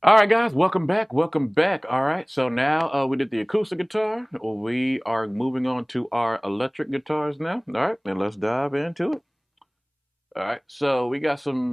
All right, guys, welcome back. Welcome back. All right, so now we did the acoustic guitar. We are moving on to our electric guitars now. All right, and let's dive into it. All right, so we got some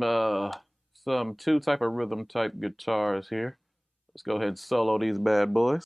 two type of rhythm type guitars here. Let's go ahead and solo these bad boys.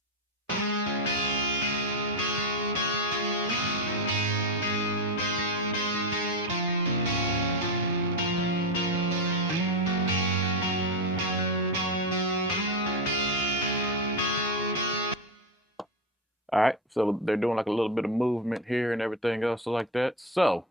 All right, so they're doing like a little bit of movement here and everything else like that. So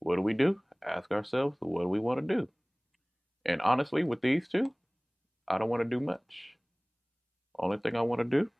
what do we do? Ask ourselves, what do we want to do? And honestly, with these two, I don't want to do much. Only thing I want to do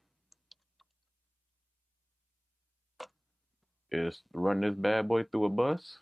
is run this bad boy through a bus,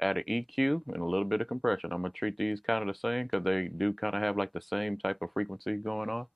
add an EQ and a little bit of compression. I'm gonna treat these kind of the same because they do kind of have like the same type of frequency going on.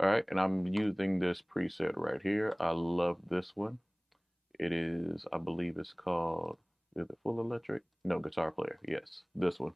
All right, and I'm using this preset right here. I love this one. It is, I believe it's called, is it Full Electric? No, Guitar Player. Yes, this one.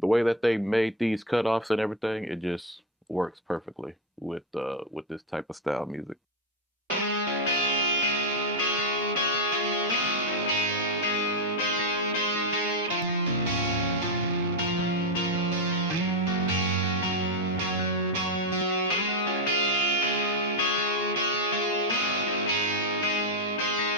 The way that they made these cutoffs and everything, it just works perfectly with this type of style music.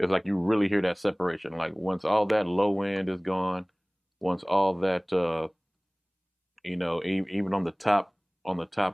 It's like you really hear that separation. Like once all that low end is gone, once all that even on the top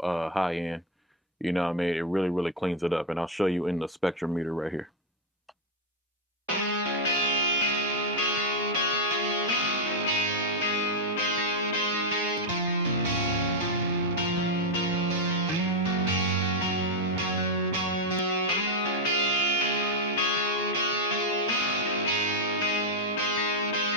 high end, what I mean, it really cleans it up. And I'll show you in the spectrometer right here.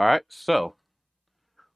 All right, so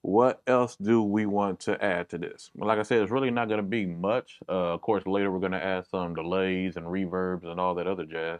what else do we want to add to this? Well, like I said, it's really not going to be much. Of course, later we're going to add some delays and reverbs and all that other jazz.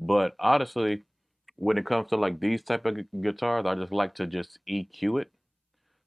But honestly, when it comes to like these type of guitars, I just like to just EQ it,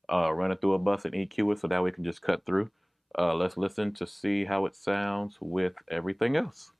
run it through a bus and EQ it, so that we can just cut through. Let's listen to see how it sounds with everything else.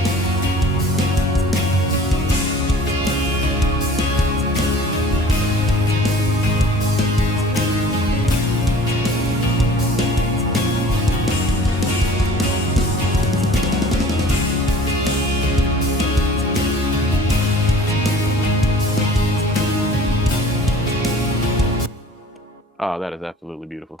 Oh, that is absolutely beautiful.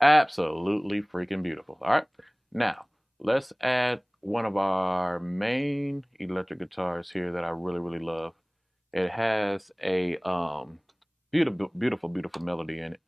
Absolutely freaking beautiful. All right. Now, let's add one of our main electric guitars here that I really love. It has a beautiful melody in it.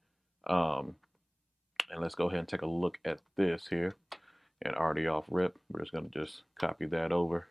Um, and let's go ahead and take a look at this here. And already off rip, we're just going to just copy that over.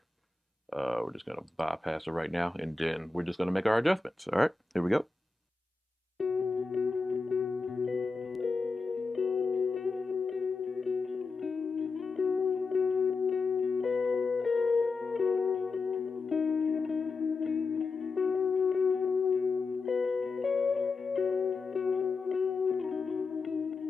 We're just going to bypass it right now, and then we're just going to make our adjustments. All right, here we go.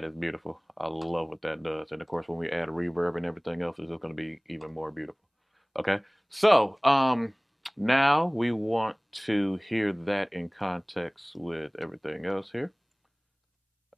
That is beautiful. I love what that does. And of course, when we add reverb and everything else, it's just going to be even more beautiful. Okay. So, now we want to hear that in context with everything else here.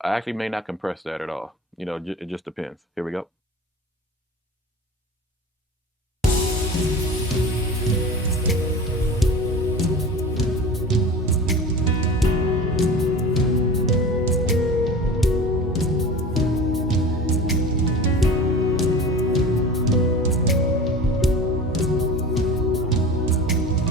I actually may not compress that at all. It just depends. Here we go.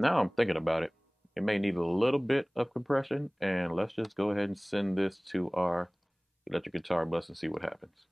Now I'm thinking about it. It may need a little bit of compression, and let's just go ahead and send this to our electric guitar bus and see what happens.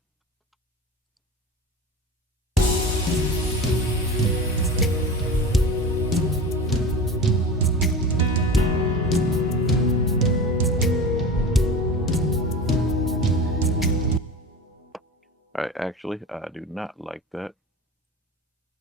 All right, actually, I do not like that.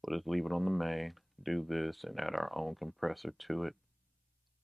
We'll just leave it on the main, do this, and add our own compressor to it,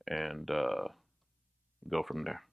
and go from there.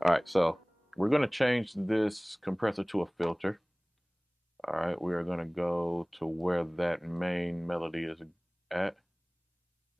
All right, so we're going to change this compressor to a filter. All right, we are going to go to where that main melody is at.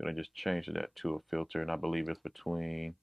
Going to just change that to a filter, and I believe it's between,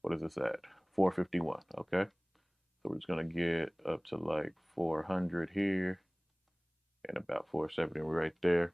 what is this at? 451, okay? So we're just going to get up to like 400 here and about 470 right there.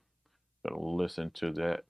Going to listen to that,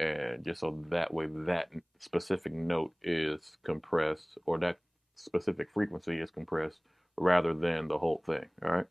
and just so that way that specific note is compressed, or that specific frequency is compressed rather than the whole thing, all right?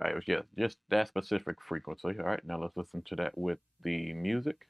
All right, yeah, just that specific frequency. All right, now let's listen to that with the music.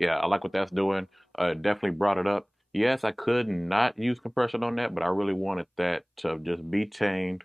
Yeah, I like what that's doing. Definitely brought it up. Yes, I could not use compression on that, but I really wanted that to just be tamed,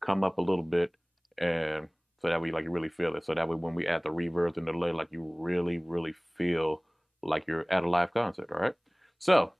come up a little bit, and so that way like you really feel it. So that way when we add the reverbs and delay, like you really, really feel like you're at a live concert. All right. So,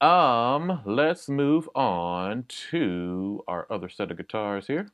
let's move on to our other set of guitars here.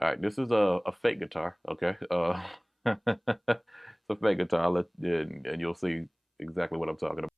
All right, this is a fake guitar. Okay. It's a fake guitar. And you'll see exactly what I'm talking about.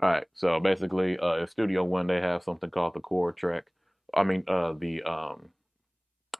All right, so basically, in Studio One, they have something called the chord track. I mean, the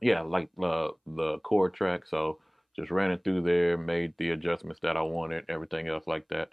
yeah, like the chord track. So Just ran it through there, made the adjustments that I wanted, everything else like that.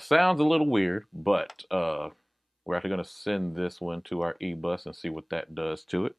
Sounds a little weird, but we're actually going to send this one to our E bus and see what that does to it.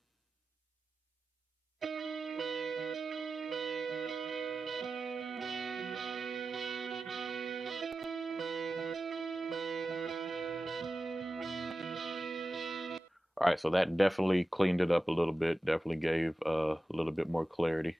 All right, so that definitely cleaned it up a little bit, definitely gave a little bit more clarity.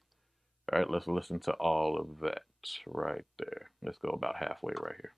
All right, let's listen to all of that right there. Let's go about halfway right here.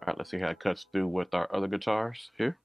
All right, let's see how it cuts through with our other guitars here.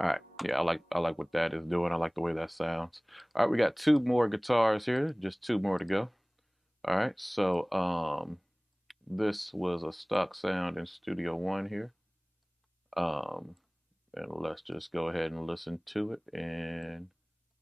All right, yeah, I like what that is doing. I like the way that sounds. All right, we got two more guitars here, just two more to go. All right, so this was a stock sound in Studio One here. Um, and let's just go ahead and listen to it and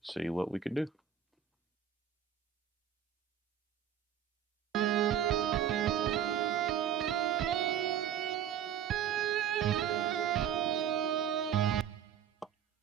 see what we can do.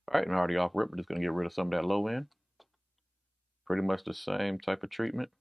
All right, and already off rip, we're just gonna get rid of some of that low end. Pretty much the same type of treatment.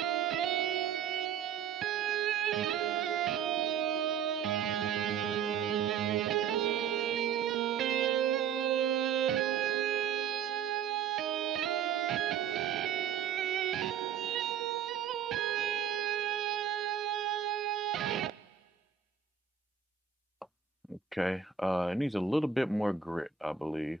Okay, it needs a little bit more grit, I believe.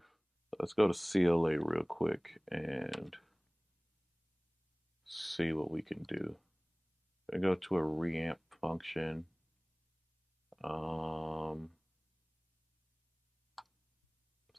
Let's go to CLA real quick and see what we can do. I go to a reamp function. Let's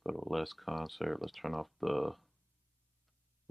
go to less concert. Let's turn off the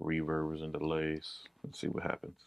reverbs and delays and see what happens.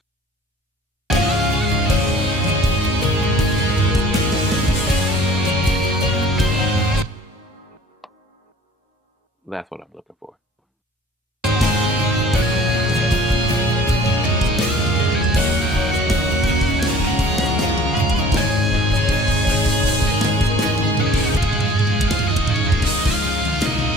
That's what I'm looking for.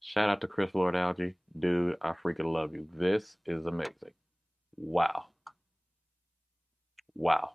Shout out to Chris Lord Algae. Dude, I freaking love you. This is amazing. Wow. Wow.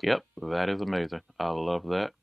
Yep, that is amazing. I love that.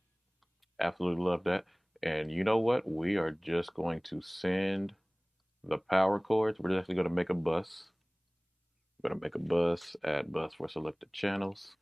Absolutely love that. And you know what? We are just going to send the power chords. We're actually going to make a bus. We're going to make a bus, add bus for selected channels.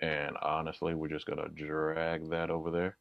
And honestly, we're just going to drag that over there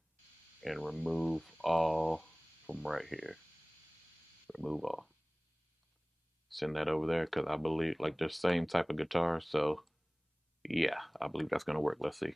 and remove all from right here. Remove all. Send that over there because I believe like the same type of guitar. So yeah, I believe that's going to work. Let's see.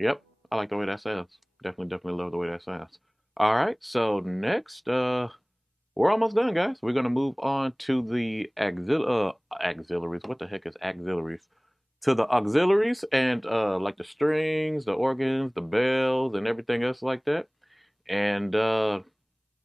Yep, I like the way that sounds. Definitely love the way that sounds. All right, so next, we're almost done, guys. We're gonna move on to the auxiliaries. What the heck is auxiliaries? To the auxiliaries and like the strings, the organs, the bells, and everything else like that. And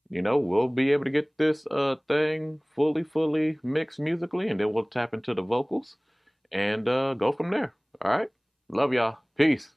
we'll be able to get this thing fully mixed musically, and then we'll tap into the vocals and go from there. All right, love y'all. Peace.